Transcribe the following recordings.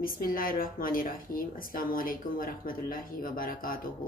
बिस्मिल्लाहिर्रहमानिर्रहीम। अस्सलाम वालेकुम वरहमतुल्लाहि वबरकातुहू।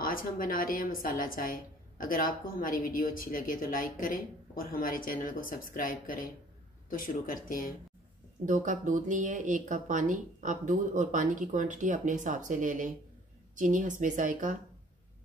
आज हम बना रहे हैं मसाला चाय। अगर आपको हमारी वीडियो अच्छी लगे तो लाइक करें और हमारे चैनल को सब्सक्राइब करें। तो शुरू करते हैं। 2 कप दूध लिए, 1 कप पानी। आप दूध और पानी की क्वांटिटी अपने हिसाब से ले लें। चीनी हस्बे जायका,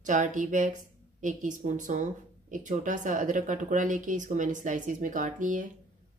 4 टी बैग्स, 1 टीस्पून सौंफ, एक छोटा सा अदरक का टुकड़ा लेके इसको मैंने स्लाइसिस में काट ली है,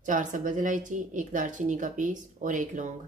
4 सब्ज़ इलायची, 1 दालचीनी का पीस और 1 लौंग।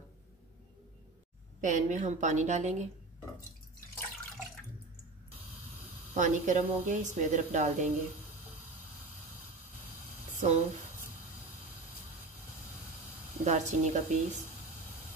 पैन में हम पानी डालेंगे। पानी गर्म हो गया, इसमें अदरक डाल देंगे, सौंफ, दालचीनी का पीस,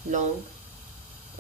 लौंग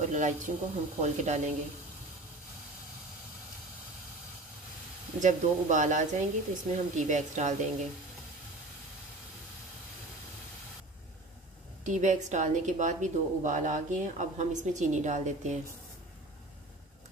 और इलायचियों को हम खोल के डालेंगे। जब 2 उबाल आ जाएंगे तो इसमें हम टी बैग्स डाल देंगे। टी बैग्स डालने के बाद भी 2 उबाल आ गए हैं। अब हम इसमें चीनी डाल देते हैं।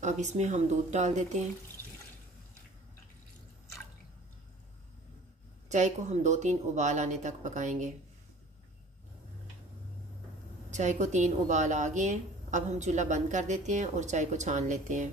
अब इसमें हम दूध डाल देते हैं। चाय को हम 2-3 उबाल आने तक पकाएंगे। चाय को 3 उबाल आ गए हैं। अब हम चूल्हा बंद कर देते हैं और चाय को छान लेते हैं।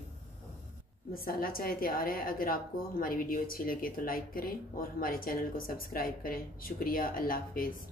मसाला चाय तैयार है। अगर आपको हमारी वीडियो अच्छी लगे तो लाइक करें और हमारे चैनल को सब्सक्राइब करें। शुक्रिया। अल्लाह हाफिज़।